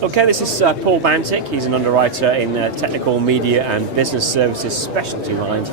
Okay, this is Paul Bantick. He's an underwriter in technical, media and business services specialty lines.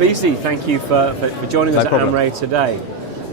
Beazley, thank you for joining us at Amarae today.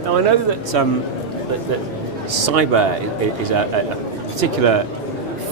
Now, I know that cyber is a particular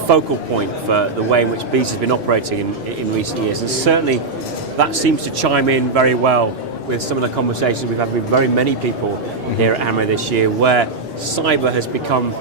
focal point for the way in which Beazley has been operating in recent years, and certainly that seems to chime in very well with some of the conversations we've had with very many people here at Amarae this year, where cyber has become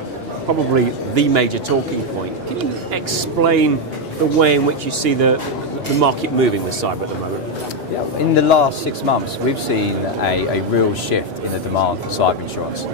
probably the major talking point. Can you explain the way in which you see the market moving with cyber at the moment? Yeah, in the last 6 months, we've seen a real shift in the demand for cyber insurance.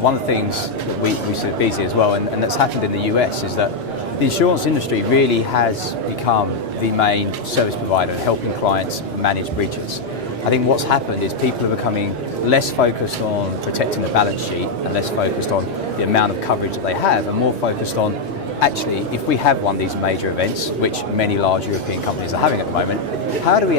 One of the things we see at Beazley as well, and that's happened in the US, is that the insurance industry really has become the main service provider helping clients manage breaches. I think what's happened is people are becoming less focused on protecting the balance sheet and less focused on the amount of coverage that they have, and more focused on, actually, if we have one of these major events, which many large European companies are having at the moment, how do we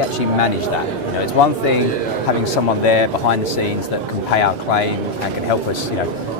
actually manage that? You know, it's one thing having someone there behind the scenes that can pay our claim and can help us,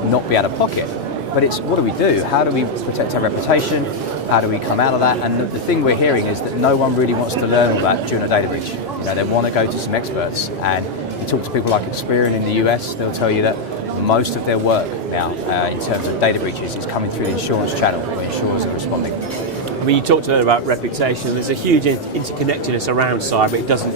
not be out of pocket. But it's, what do we do? How do we protect our reputation? How do we come out of that? And the thing we're hearing is that no one really wants to learn all that during a data breach. They want to go to some experts. And you talk to people like Experian in the US, they'll tell you that most of their work now, in terms of data breaches, is coming through the insurance channel, where insurers are responding. I mean, you talked earlier about reputation. There's a huge interconnectedness around cyber. It doesn't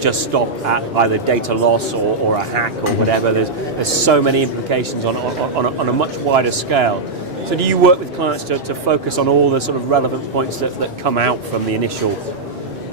just stop at either data loss or a hack or whatever. There's so many implications on a much wider scale. So do you work with clients to focus on all the sort of relevant points that come out from the initial?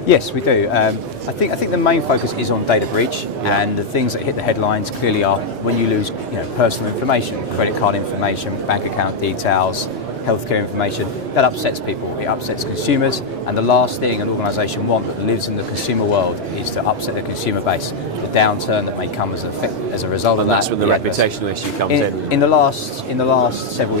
Yes, we do. I think the main focus is on data breach, and the things that hit the headlines clearly are when you lose personal information, credit card information, bank account details, healthcare information. That upsets people, it upsets consumers, and the last thing an organisation wants that lives in the consumer world is to upset the consumer base. The downturn that may come as a result of that. That's when the reputational issue comes in. In the last several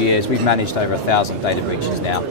years, we've managed over 1,000 data breaches now.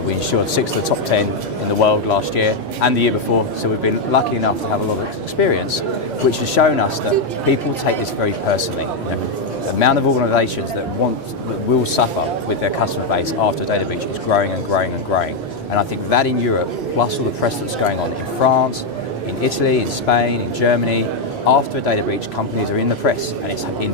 We insured 6 of the top 10 in the world last year and the year before, so we've been lucky enough to have a lot of experience, which has shown us that people take this very personally. The amount of organisations that will suffer with their customer base after a data breach is growing and growing and growing. And I think that in Europe, plus all the press that's going on in France, in Italy, in Spain, in Germany, after a data breach, companies are in the press and it's in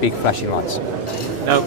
big flashing lights. Now,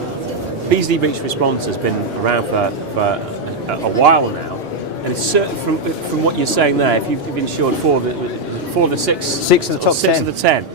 Beazley Breach Response has been around for a while now, and it's certain from what you're saying there, if you've insured four of the six of the top 6 of the 10,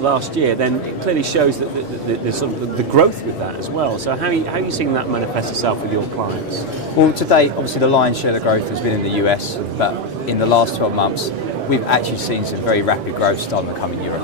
last year, then it clearly shows that there's sort of the growth with that as well. So how are you seeing that manifest itself with your clients? Well, to date, obviously the lion's share of the growth has been in the US, but in the last 12 months, we've actually seen some very rapid growth starting to come in Europe.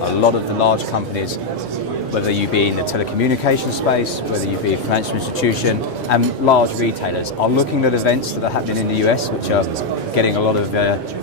A lot of the large companies, whether you be in the telecommunications space, whether you be a financial institution, and large retailers are looking at events that are happening in the US, which are getting a lot of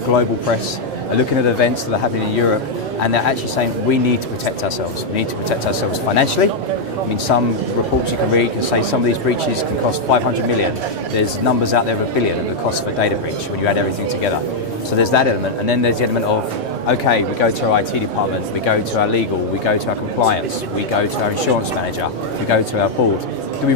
global press, are looking at events that are happening in Europe, and they're actually saying we need to protect ourselves. We need to protect ourselves financially. I mean, some reports you can read can say some of these breaches can cost 500 million. There's numbers out there of $1 billion of the cost of a data breach when you add everything together. So there's that element, and then there's the element of, okay, we go to our IT department, we go to our legal, we go to our compliance, we go to our insurance manager, we go to our board. Do we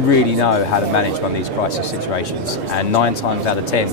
really know how to manage one of these crisis situations? And 9 times out of 10,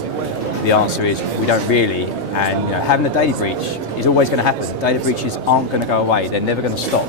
the answer is we don't really. And having a data breach is always going to happen. Data breaches aren't going to go away; they're never going to stop.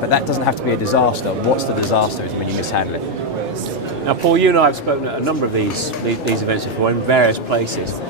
But that doesn't have to be a disaster. What's the disaster is when you mishandle it. Now, Paul, you and I have spoken at a number of these events before in various places.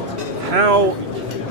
How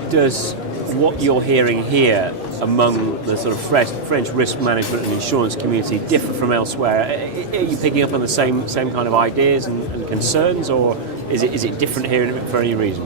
does what you're hearing here among the sort of French risk management and insurance community differ from elsewhere? Are you picking up on the same kind of ideas and concerns, or is it different here for any reason?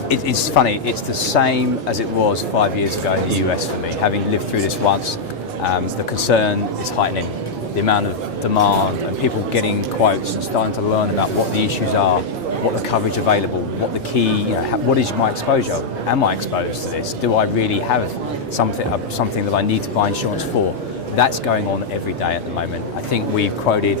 It's funny, it's the same as it was 5 years ago in the US for me. Having lived through this once, the concern is heightening. The amount of demand and people getting quotes and starting to learn about what the issues are, what the coverage available, what the key, what is my exposure? Am I exposed to this? Do I really have something that I need to buy insurance for? That's going on every day at the moment. I think we've quoted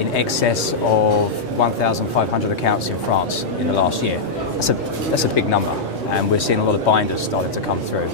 in excess of 1,500 accounts in France in the last year. That's a big number, and we're seeing a lot of binders starting to come through.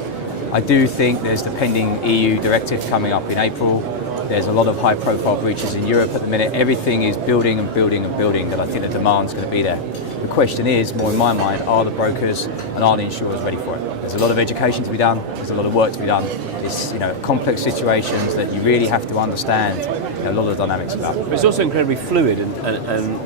I do think there's the pending EU directive coming up in April, There's a lot of high-profile breaches in Europe at the minute. Everything is building and building and building, that I think the demand's going to be there. The question is, more in my mind, are the brokers and are the insurers ready for it? There's a lot of education to be done. There's a lot of work to be done. It's complex situations that you really have to understand a lot of the dynamics about. But it's also incredibly fluid and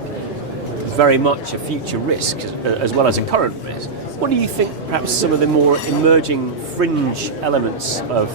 very much a future risk as well as a current risk. What do you think perhaps some of the more emerging fringe elements of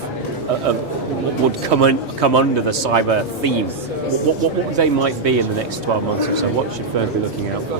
what would come under the cyber theme? What they might be in the next 12 months or so? What should firms be looking out for?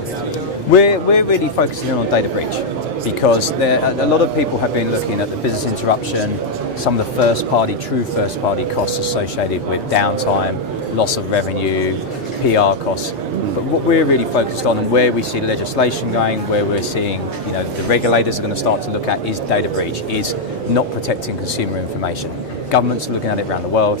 We're really focusing on data breach, because a lot of people have been looking at the business interruption, some of the true first party costs associated with downtime, loss of revenue, PR costs. But what we're really focused on, and where we see legislation going, where we're seeing the regulators are going to start to look at, is data breach, is not protecting consumer information. Governments are looking at it around the world.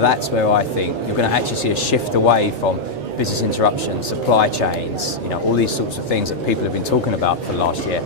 That's where I think you're going to actually see a shift away from business interruptions, supply chains, all these sorts of things that people have been talking about for last year.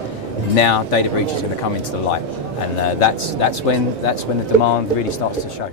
Now data breach is going to come into the light, and that's when the demand really starts to show.